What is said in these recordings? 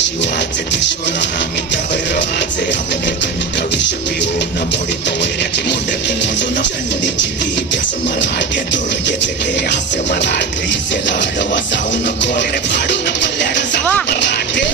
शिवाचे किशोरा मी राजे आपले कंठ विष पिऊन मोडित वैऱ्याची मुंडकी मोजून चंडीची व्यास मराठे दुर्गेचे ते हास्य मराठे इसेला अडवा जाऊन कोरे फाडून पल्ल्याड मराठे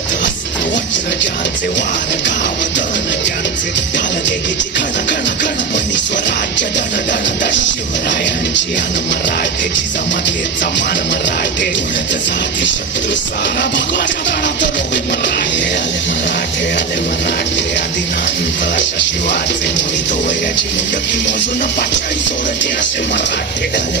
वज्र ज्यांचे वार गाव दन ज्यांचे ढाल देवीची खण खण खण पणी स्वराज्य दन दन द शिवरायांची अन मराठेची जमातीचा मान मराठे उडत साधी शत्रू सारा भगवाच्या प्राणात रोवे मराठे आले मराठे आदिनांत अशा शिवाचे मोहित वैऱ्याची मुंडकी मोजून पाचाई सोडते असे मराठे आले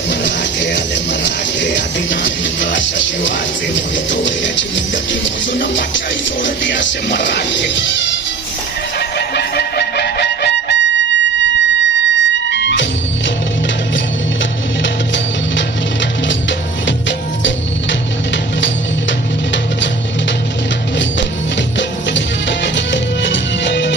मराठे आदिनांत अशा शिवाचे मोहित वैऱ्याची मुंडकी मोजून पाचाई सोडते असे मराठे